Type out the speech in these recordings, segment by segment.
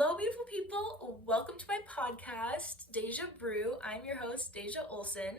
Hello, beautiful people. Welcome to my podcast, Dejah Brew. I'm your host, Dejah Olson.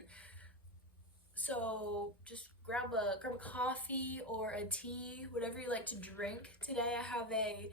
So just grab a coffee or a tea, whatever you like to drink. Today I have a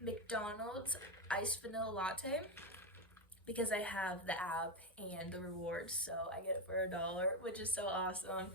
McDonald's iced vanilla latte because I have the app and the rewards, so I get it for $1, which is so awesome.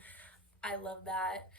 I love that.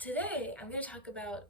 Today I'm going to talk about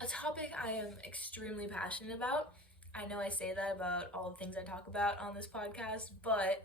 a topic I am extremely passionate about. I know I say that about all the things I talk about on this podcast, but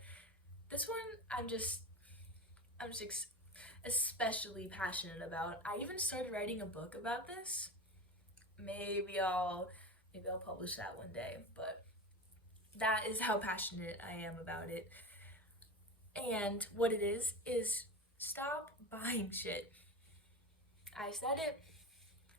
this one I'm just especially passionate about. I even started writing a book about this. Maybe I'll publish that one day, but that is how passionate I am about it. And what it is stop buying shit. I said it.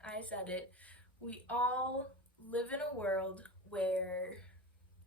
I said it. We all live in a world where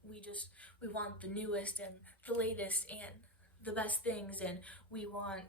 we just we want the newest and the latest and the best things, and we want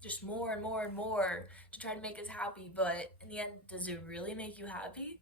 just more and more and more to try to make us happy. But in the end, does it really make you happy?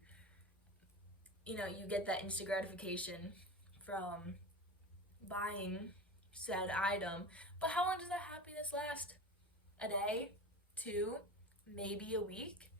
You get that instant gratification from buying said item, but how long does that happiness last? A day? Two? Maybe a week?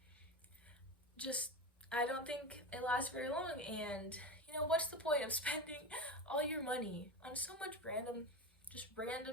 Just, I don't think it lasts very long. And what's the point of spending all your money on so much random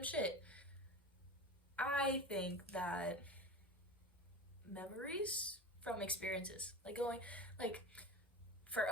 shit? I think that memories from experiences, like going, like,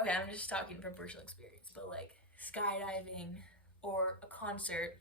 okay, I'm just talking from personal experience, but like skydiving or a concert,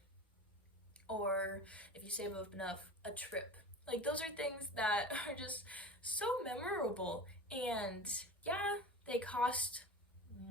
or if you save up enough, a trip. Like, those are things that are just so memorable. And yeah, they cost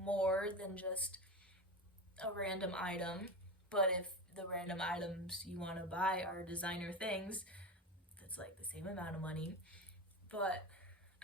more than just a random item. But if the random items you want to buy are designer things, that's like the same amount of money. But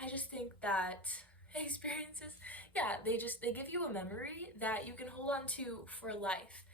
I just think that experiences, yeah, they give you a memory that you can hold on to for life.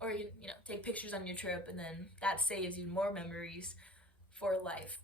Or take pictures on your trip, and then that saves you more memories for life.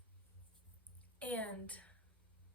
And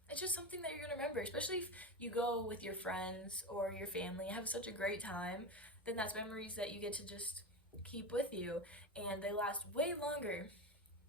it's just something that you're gonna remember, especially if you go with your friends or your family, have such a great time. Then that's memories that you get to just keep with you, and they last way longer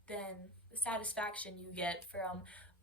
than the satisfaction you get from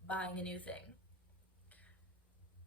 buying a new thing.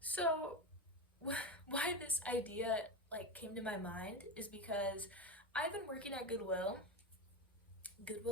So why this idea like came to my mind is because I've been working at Goodwill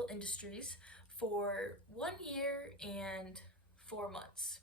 Industries for 1 year and 4 months.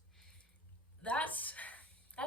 That's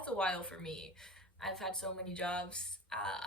a while for me. I've had so many jobs.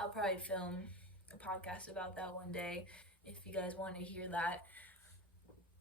I'll probably film a podcast about that one day if you guys want to hear that.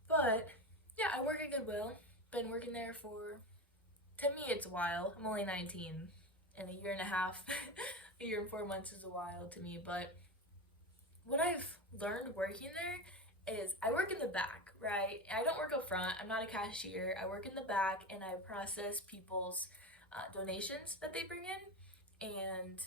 But yeah, I work at Goodwill. Been working there for, to me, it's a while. I'm only 19, and a year and a half, a year and 4 months is a while to me. But what I've learned working there is I work in the back, right? I don't work up front. I'm not a cashier. I work in the back, and I process people's donations that they bring in. And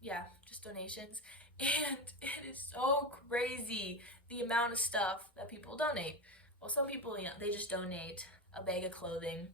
yeah, just donations. And it is so crazy the amount of stuff that people donate. Well, some people, they just donate a bag of clothing,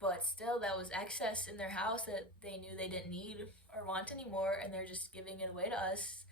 but still, that was excess in their house that they knew they didn't need or want anymore, and they're just giving it away to us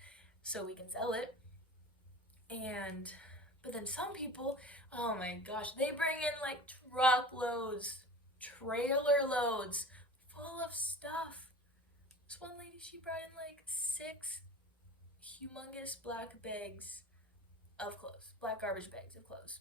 so we can sell it. But then some people, oh my gosh, they bring in like truckloads, trailer loads full of stuff. This one lady, she brought in like 6 humongous black bags of clothes, black garbage bags of clothes.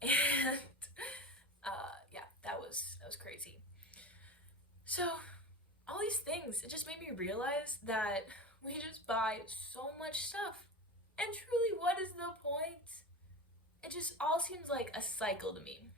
And yeah, that was crazy. So all these things, it just made me realize that we just buy so much stuff. And truly, what is the point? It just all seems like a cycle to me.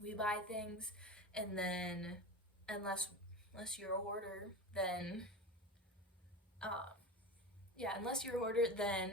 We buy things, and then unless you're a hoarder, then unless you're a hoarder, then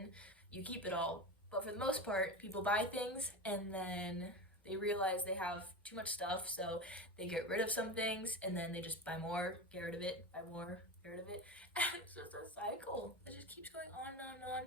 you keep it all. But for the most part, people buy things, and then they realize they have too much stuff, so they get rid of some things, and then they just buy more, get rid of it, buy more, get rid of it. And it's just a cycle that just keeps going on and on and on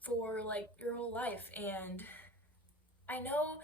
for like your whole life. And I know,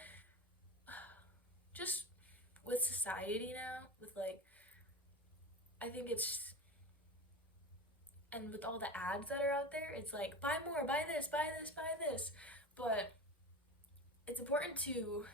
just with society now, with like, I think it's And with all the ads that are out there, it's like, buy more, buy this, buy this, buy this. But it's important to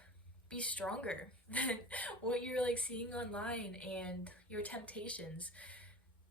be stronger than what you're like seeing online and your temptations.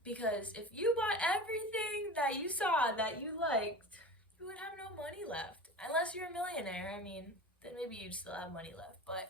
Because if you bought everything that you saw that you liked, you would have no money left. Unless you're a millionaire. I mean, then maybe you'd still have money left. But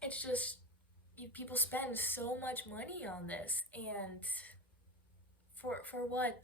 it's just, people spend so much money on this. And for what?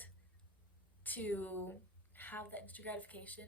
To have that instant gratification.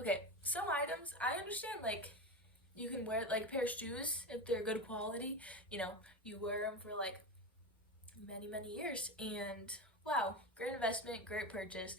Okay, some items, I understand, like, you can wear, like, a pair of shoes if they're good quality. You know, you wear them for, like, many, many years. And, wow, great investment, great purchase.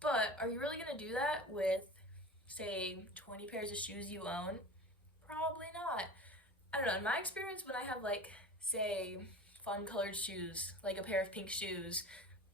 But are you really going to do that with, say, 20 pairs of shoes you own? Probably not. I don't know. In my experience, when I have, like, say, fun colored shoes, like a pair of pink shoes,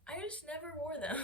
I just never wore them.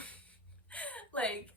Like,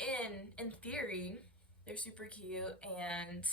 in theory, they're super cute, and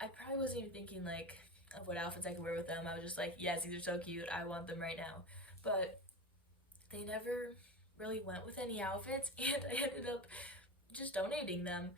I probably wasn't even thinking, like, of what outfits I could wear with them. I was just like, yes, these are so cute. I want them right now. But they never really went with any outfits, and I ended up just donating them.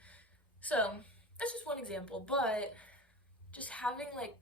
So that's just one example. But just having, like,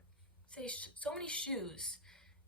say, so many shoes,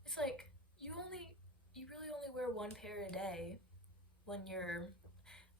it's like you really only wear one pair a day when you're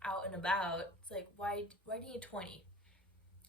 out and about. It's like, why do you need 20?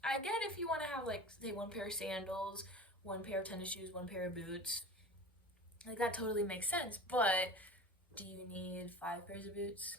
I get if you want to have, like, say, one pair of sandals, one pair of tennis shoes, one pair of boots. Like, that totally makes sense. But do you need 5 pairs of boots?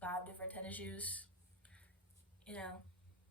5 different tennis shoes? You know,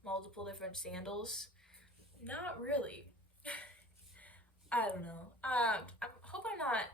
multiple different sandals? Not really. I don't know. I hope I'm not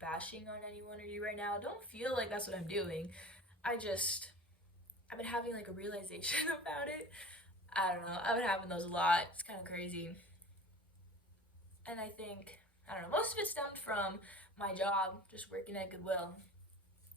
bashing on anyone or you right now. Don't feel like that's what I'm doing. I've been having, like, a realization about it. I don't know. I've been having those a lot. It's kind of crazy. And I think, I don't know, most of it stemmed from my job, just working at Goodwill.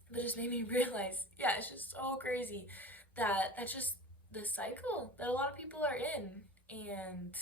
But it just made me realize, yeah, it's just so crazy that that's just the cycle that a lot of people are in. And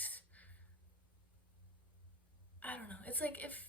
I don't know. It's like, if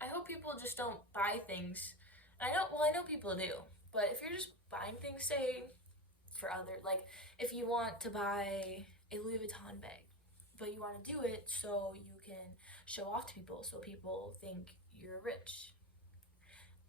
I hope people just don't buy things. I know people do, but if you're just buying things, say, for other, like, if you want to buy a Louis Vuitton bag, but you want to do it so you can show off to people, so people think you're rich.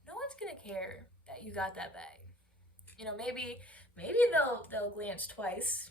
No one's gonna care that you got that bag. You know, maybe they'll glance twice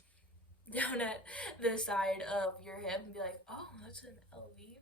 down at the side of your hip and be like, oh, that's an LV.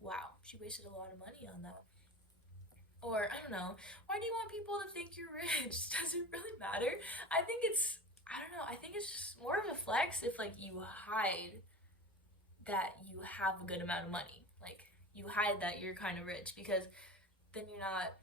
Wow, she wasted a lot of money on that. Or, I don't know, why do you want people to think you're rich? Does it really matter? I don't know, I think it's just more of a flex if, like, you hide that you have a good amount of money. Like, you hide that you're kind of rich, because then you're not,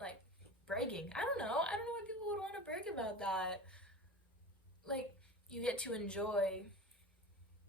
like, bragging. I don't know. I don't know why people would want to brag about that. Like, you get to enjoy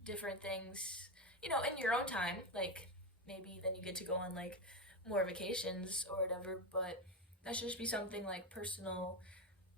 different things, in your own time. Like, maybe then you get to go on, like, more vacations or whatever, but that should just be something, like, personal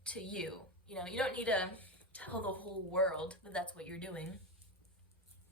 to you. You don't need to tell the whole world that that's what you're doing.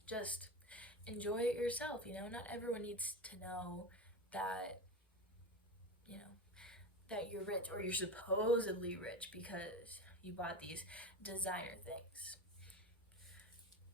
Just enjoy it yourself. Not everyone needs to know that, you know, that you're rich, or you're supposedly rich because you bought these designer things.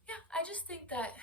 Yeah, I just think that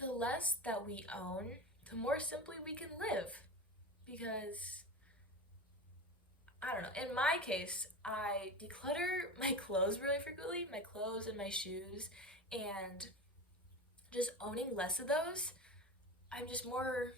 the less that we own, the more simply we can live. Because, I don't know, in my case, I declutter my clothes really frequently, my clothes and my shoes, and just owning less of those, I'm just more,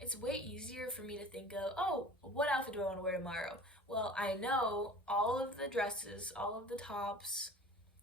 it's way easier for me to think of, oh, what outfit do I want to wear tomorrow? Well, I know all of the dresses, all of the tops,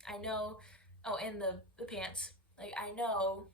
I know, oh, and the pants. Like, I know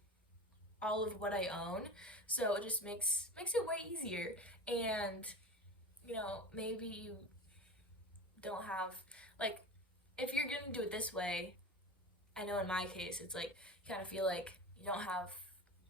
all of what I own, so it just makes it way easier. And, maybe you don't have, like, if you're gonna do it this way, I know in my case, it's like, you kind of feel like you don't have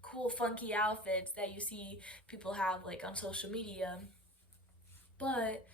cool, funky outfits that you see people have, like, on social media. But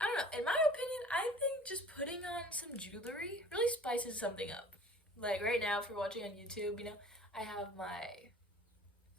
I don't know. In my opinion, I think just putting on some jewelry really spices something up. Like, right now, if you're watching on YouTube, I have my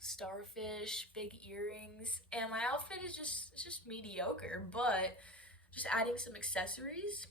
starfish big earrings, and my outfit is just mediocre. But just adding some accessories,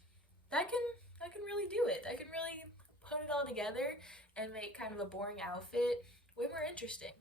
that can really do it. That can really put it all together and make kind of a boring outfit way more interesting.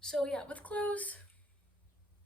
So yeah, with clothes,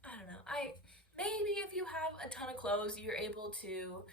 I don't know. I maybe if you have a ton of clothes, you're able to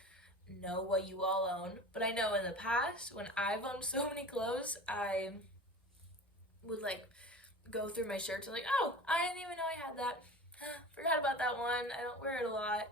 know what you all own. But I know in the past, when I've owned so many clothes, I would like go through my shirts and like, oh, I didn't even know I had that. Forgot about that one. I don't wear it a lot.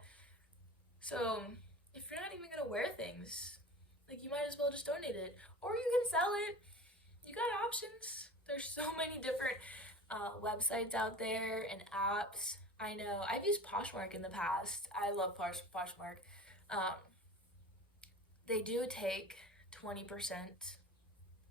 So if you're not even gonna wear things, like you might as well just donate it, or you can sell it. You got options. There's so many different websites out there and apps. I know I've used Poshmark in the past. I love Poshmark. Um, they do take 20%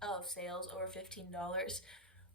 of sales over $15,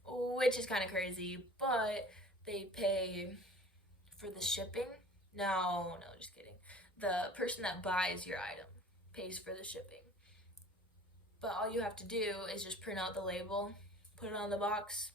which is kind of crazy, but they pay for the shipping. No, just kidding. The person that buys your item pays for the shipping. But all you have to do is just print out the label, put it on the box,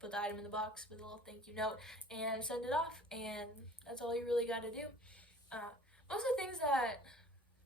put the item in the box with a little thank you note, and send it off. And that's all you really got to do. Most of the things that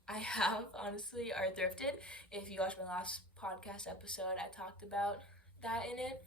I have, honestly, are thrifted. If you watched my last podcast episode, I talked about that in it.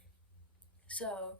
So,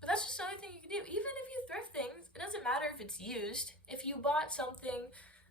but that's just another thing you can do. Even if you thrift things, it doesn't matter if it's used. If you bought something,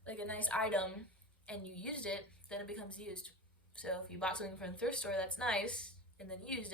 like a nice item, and you used it, then it becomes used. So if you bought something from the thrift store that's nice, and then used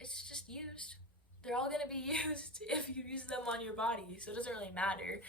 it's just used. They're all gonna be used if you use them on your body, so it doesn't really matter.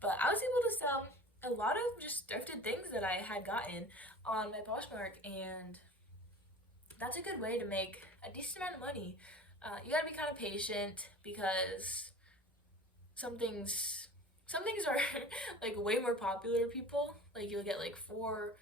But I was able to sell a lot of just thrifted things that I had gotten on my Poshmark, and that's a good way to make a decent amount of money. You gotta be kind of patient because some things are like way more popular to people. Like you'll get like four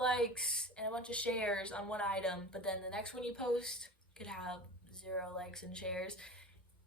likes and a bunch of shares on one item, but then the next one you post could have 0 likes and shares.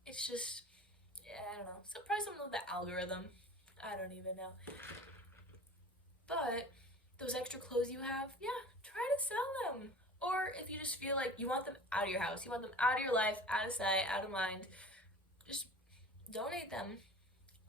It's just, yeah, I don't know. So probably something with the algorithm. I don't even know. But those extra clothes you have, yeah, try to sell them. Or if you just feel like you want them out of your house, you want them out of your life, out of sight, out of mind, just donate them.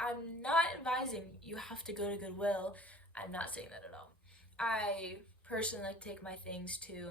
I'm not advising you have to go to Goodwill. I'm not saying that at all. I personally like to take my things to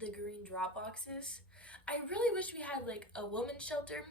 the green drop boxes. I really wish we had like a women's shelter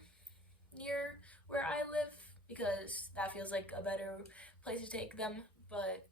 near where I live because that feels like a better place to take them. But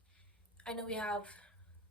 I know we have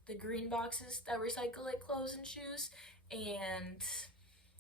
the green boxes that recycle like clothes and shoes, and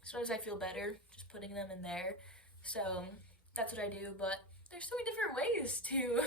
sometimes I feel better just putting them in there. So that's what I do. But there's so many different ways to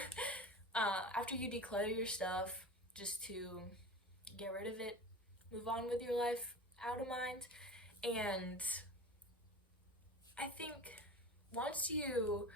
after you declutter your stuff, just to get rid of it, move on with your life, out of mind. And I think once you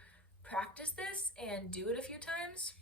practice this and do it a few times,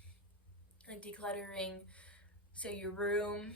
like decluttering, say your room,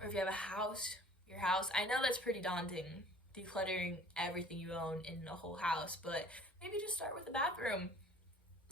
or if you have a house, your house. I know that's pretty daunting, decluttering everything you own in a whole house, but maybe just start with the bathroom.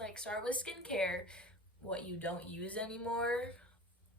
Like start with skincare, what you don't use anymore,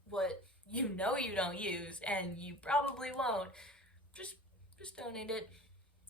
what you know you don't use and you probably won't. Just donate it.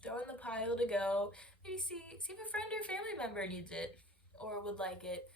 Throw in the pile to go. Maybe see if a friend or family member needs it or would like it.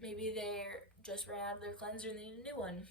Maybe they just ran out of their cleanser and they need a new one.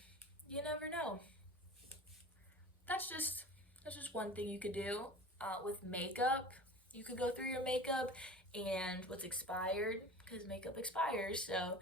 You never know. That's just one thing you could do. With makeup, you could go through your makeup and what's expired, because makeup expires. So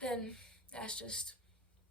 then that's just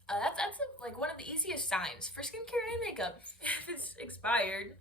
that's like one of the easiest signs for skincare and makeup. If it's expired,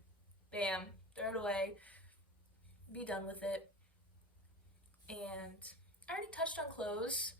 bam, throw it away, be done with it. And I already touched on clothes,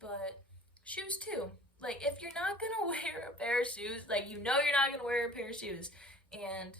but shoes too. Like if you're not gonna wear a pair of shoes, like you know you're not gonna wear a pair of shoes, and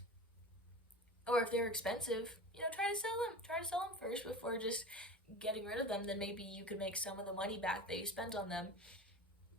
or if they're expensive, try to sell them. Try to sell them first before just getting rid of them. Then maybe you could make some of the money back that you spent on them.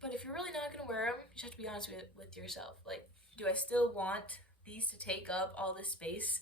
But if you're really not gonna wear them, you just have to be honest with yourself. Like, do I still want these to take up all this space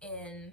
in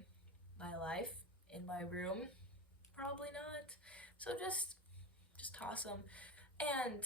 my life, in my room? Probably not. So just toss them. And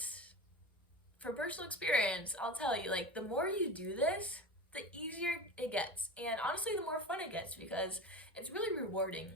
for personal experience, I'll tell you, like, the more you do this, the easier it gets. And honestly, the more fun it gets because it's really rewarding.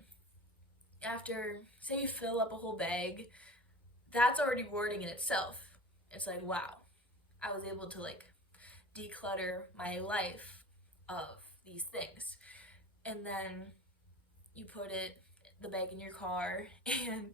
After, say you fill up a whole bag, that's already rewarding in itself. It's like, wow, I was able to like declutter my life of these things. And then you put the bag in your car, and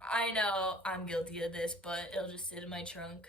I know I'm guilty of this, but it'll just sit in my trunk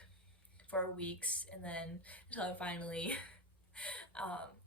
for weeks, and then until I finally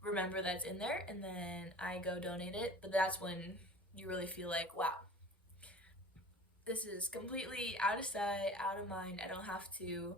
remember that's in there, and then I go donate it. But that's when you really feel like, wow, this is completely out of sight, out of mind. I don't have to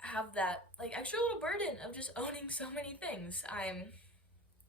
have that like extra little burden of just owning so many things.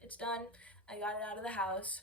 It's done. I got it out of the house,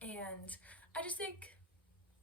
and I just think,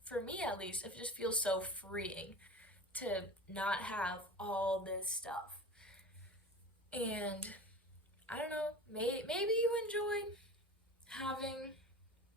for me at least, it just feels so freeing to not have all this stuff. And I don't know, maybe you enjoy having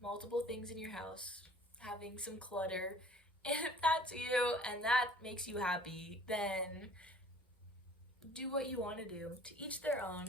multiple things in your house, having some clutter. And if that's you and that makes you happy, then do what you want to do. To each their own.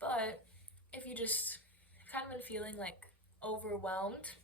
But if you just kind of been feeling like overwhelmed,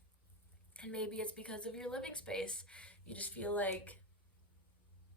and maybe it's because of your living space, you just feel like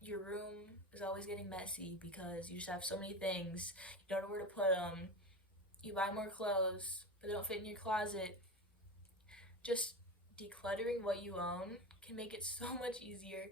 your room is always getting messy because you just have so many things, you don't know where to put them, you buy more clothes but they don't fit in your closet. Just decluttering what you own can make it so much easier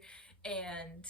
and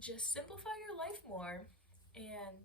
just simplify your life more. And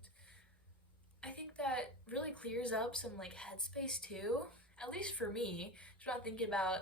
I think that really clears up some like headspace too, at least for me. Just not thinking about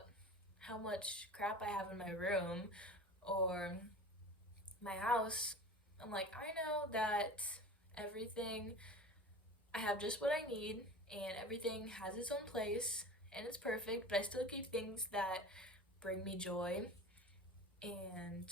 how much crap I have in my room or my house. I'm like, I know that everything, I have just what I need, and everything has its own place and it's perfect, but I still keep things that bring me joy. And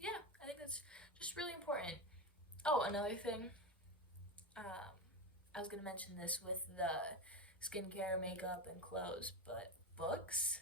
yeah, I think that's just really important. Oh, another thing, um, I was gonna mention this with the skincare, makeup, and clothes, but books.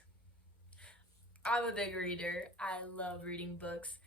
I'm a big reader. I love reading books,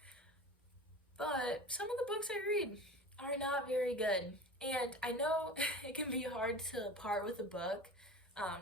but some of the books I read are not very good. And I know it can be hard to part with a book, um,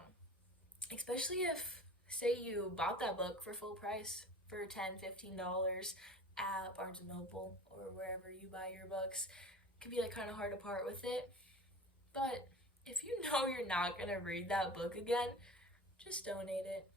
especially if, say, you bought that book for full price for $10, $15 at Barnes and Noble or wherever you buy your books. It can be like kind of hard to part with it. But if you know you're not gonna read that book again, just donate it.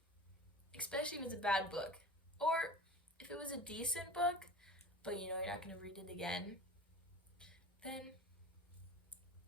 Especially if it's a bad book. Or if it was a decent book, but you know you're not gonna read it again, then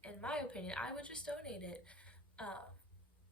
in my opinion, I would just donate it. Uh,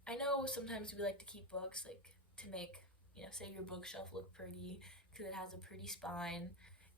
I know sometimes we like to keep books like to make, say your bookshelf look pretty because it has a pretty spine.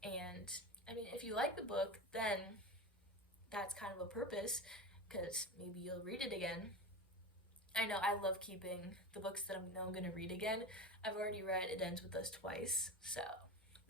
And I mean, if you like the book, then that's kind of a purpose because maybe you'll read it again. I know I love keeping the books that I know I'm going to read again. I've already read It Ends With Us twice, so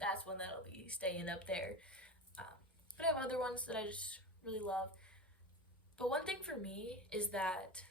that's one that'll be staying up there. But I have other ones that I just really love. But one thing for me is that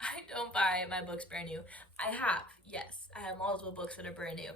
I don't buy my books brand new. I have, yes, I have multiple books that are brand new.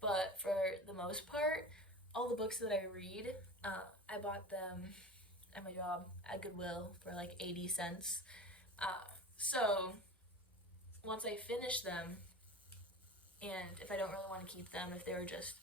But for the most part, all the books that I read, I bought them at my job at Goodwill for like 80 cents. So once I finish them, and if I don't really want to keep them, if they were just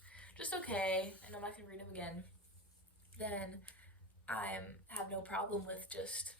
okay, and I'm not gonna read them again, then I have no problem with just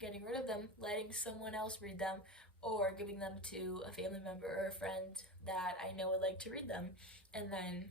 getting rid of them, letting someone else read them, or giving them to a family member or a friend that I know would like to read them. And then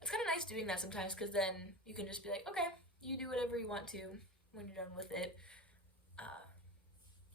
it's kind of nice doing that sometimes because then you can just be like, okay, you do whatever you want to when you're done with it.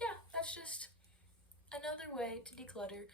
Yeah, that's just another way to declutter.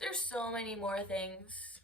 There's so many more things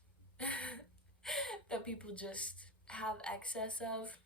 that people just have excess of,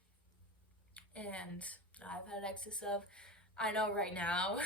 and I've had excess of. I know right now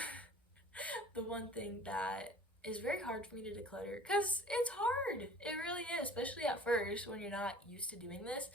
the one thing that is very hard for me to declutter because it's hard. It really is, especially at first when you're not used to doing this.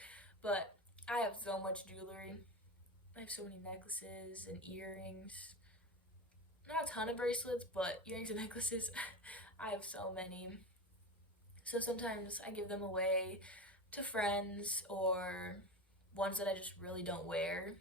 But I have so much jewelry. I have so many necklaces and earrings. Not a ton of bracelets, but earrings and necklaces. I have so many. So sometimes I give them away to friends or ones that I just really don't wear.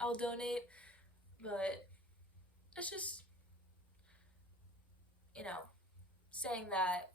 I'll donate, but it's just, you know, saying that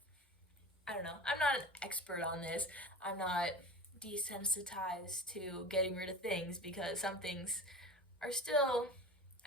I don't know. I'm not an expert on this. I'm not desensitized to getting rid of things because some things are still,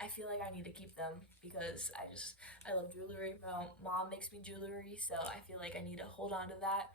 I feel like I need to keep them because I love jewelry. My mom makes me jewelry, so I feel like I need to hold on to that.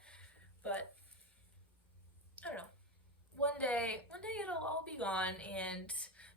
But I don't know. One day it'll all be gone, and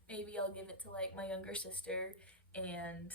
maybe I'll give it to like my younger sister, and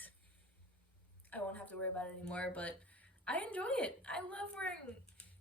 I won't have to worry about it anymore. But I enjoy it. I love wearing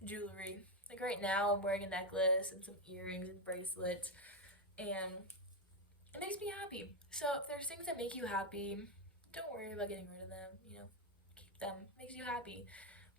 jewelry. Like right now, I'm wearing a necklace and some earrings and bracelets, and it makes me happy. So if there's things that make you happy, don't worry about getting rid of them. Keep them. It makes you happy.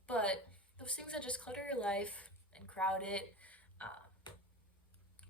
But those things that just clutter your life and crowd it, uh,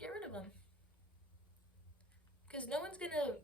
get rid of them. Because no one's gonna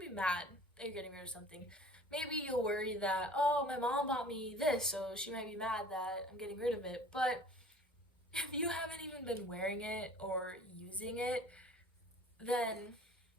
be mad that you're getting rid of something. Maybe you'll worry that, oh, my mom bought me this, so she might be mad that I'm getting rid of it. But if you haven't even been wearing it or using it, then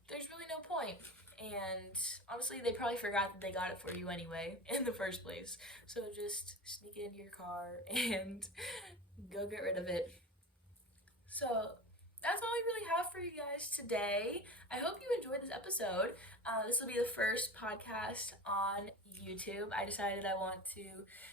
there's really no point. And honestly, they probably forgot that they got it for you anyway in the first place. So just sneak it into your car and go get rid of it. So that's all we really have for you guys today. I hope you enjoyed this episode. This will be the first podcast on YouTube. I decided I want to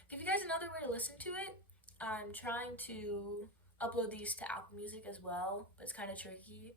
give you guys another way to listen to it. I'm trying to upload these to Apple Music as well, but it's kind of tricky.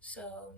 So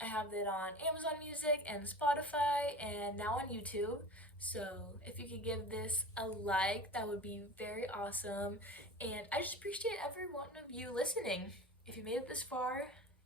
I have it on Amazon Music and Spotify and now on YouTube. So if you could give this a like, that would be very awesome. And I just appreciate every one of you listening. If you made it this far,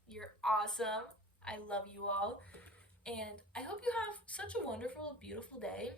you're awesome. I love you all. And I hope you have such a wonderful, beautiful day.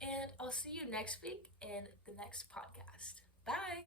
And I'll see you next week in the next podcast. Bye.